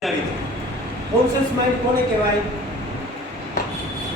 Conscious mind કોને કહેવાય?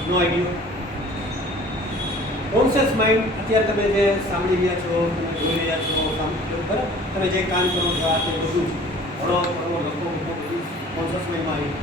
નો idea. Conscious mind અત્યારે તમે જે સાંભળી રહ્યા છો, તમે જોઈ રહ્યા છો, બરાબર, તમે જે કામ કરો છો આ તે બધું ભણો ભણો લખો બધું કોન્શિયસ માઇન્ડમાં આવ્યું.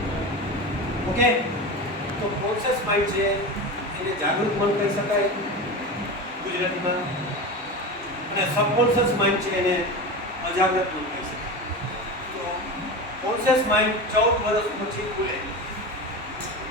ઓકે, તો કોન્શિયસ માઇન્ડ છે એને જાગૃત મન કહી શકાય ગુજરાતીમાં, અને સબકોન્શિયસ માઇન્ડ છે એને અજાગ્રત મન કહી શકાય. તો કોન્શિયસ માઇન્ડ 14 વર્ષ પછી ખુલે.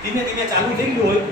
ધીમે ધીમે ચાલુ થઈ ગયું હોય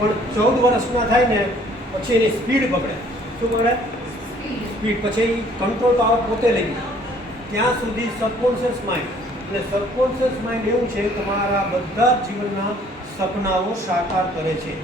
પણ 14 વર્ષના થાય ને પછી એની સ્પીડ પકડે. શું પકડે? સ્પીડ. પછી કંટ્રોલ પાવર પોતે લઈ લે. ત્યાં સુધી સબકોન્શિયસ માઇન્ડ, અને સબકોન્શિયસ માઇન્ડ એવું છે તમારા બધા જીવનના સપનાઓ સાકાર કરે છે.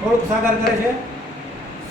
કોણ સાકાર કરે છે?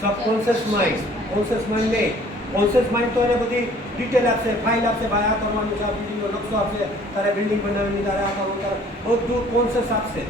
Subconscious mind. કોન્શિયસ માઇન્ડ નહીં. કોન્શિયસ માઇન્ડ તો એને બધી ડિટેલ આપશે, ફાઇલ આપશે, ભાઈ આ કરવાનું છે, આ બિલ્ડિંગનો નકશો આપશે, તારે બિલ્ડિંગ બનાવવાની, તારે આ કરવાનું, તારે બધું કોન્શિયસ આપશે.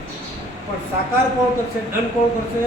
પણ સાકાર કોણ કરશે? ડન કોણ કરશે?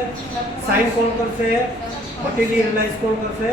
સાઇન કોણ કરશે? મટીરિયલાઇઝ કોણ કરશે?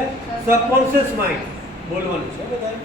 Subconscious mind. બોલવાનું છે બધા.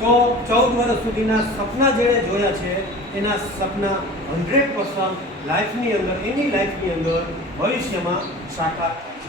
તો 14 વર્ષ સુધીના સપના જેણે જોયા છે એના સપના 100% લાઈફની અંદર, એની લાઈફની અંદર ભવિષ્યમાં સાકાર થાય છે.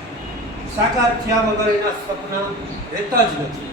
સાકાર થયા વગર એના સપના રહેતા જ નથી.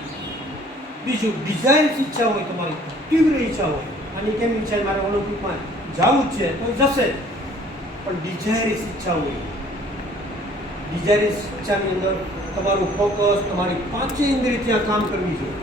બીજું, ડિઝાયર્સ ઈચ્છા હોય તમારી, તીવ્ર ઈચ્છા હોય, આની કેમ ઈચ્છા મારે ઓલિમ્પિકમાં જવું જ છે તો જશે જ, પણ ડિઝાયરીસ ઈચ્છા હોય, ડિઝાયરીસ ઈચ્છાની અંદર તમારું ફોકસ, તમારી પાંચેય ઇન્દ્રિય ત્યાં કામ કરવી જોઈએ.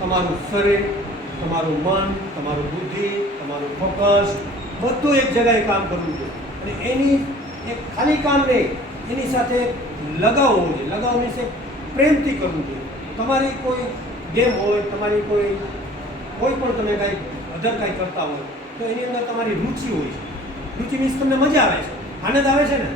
તમારું શરીર, તમારું મન, તમારું બુદ્ધિ, તમારું ફોકસ બધું એક જગ્યાએ કામ કરવું જોઈએ. અને એની એક ખાલી કામ નહીં, એની સાથે લગાવ હોવો જોઈએ. લગાવની છે પ્રેમથી કરવું જોઈએ. તમારી કોઈ ગેમ હોય, તમારી કોઈ પણ તમે કાંઈ અધર કાંઈ કરતા હોય તો એની અંદર તમારી રુચિ હોય છે. રુચિ મીન્સ તમને મજા આવે છે, આનંદ આવે છે ને.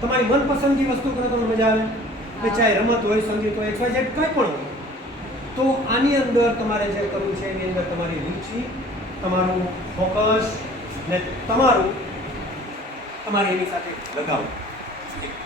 તમારી મનપસંદની વસ્તુ કરો તમને મજા આવે, કે ચાહે રમત હોય, સંગીત હોય, XYZ કંઈ પણ હોય. તો આની અંદર તમારે જે કરવું છે એની અંદર તમારી રુચિ, તમારું ફોકસ ને તમારે એની સાથે લગાવ,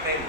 પ્રેમ,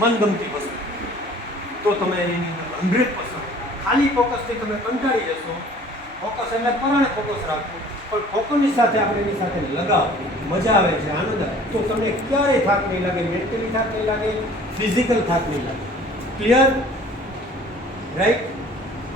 મનગમતી વસ્તુ, તો તમે એની અંદર 100% ખાલી ફોકસથી તમે કંટાળી જશો. ફોકસ એટલે પરાણે ફોકસ રાખવું, પણ ફોકસની સાથે આપણે એની સાથે લગાવ, મજા આવે છે, આનંદ આવે, તો તમને ક્યારેય થાક નહીં લાગે, મેન્ટલી થાક નહીં લાગે, ફિઝિકલ થાક નહીં લાગે. ક્લિયર? રાઈટ?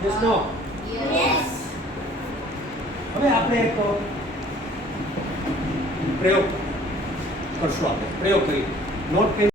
યસ, નો? યસ. હવે આપણે એક પ્રયોગ કરશું. આપણે પ્રયોગ કરીએ. Not pen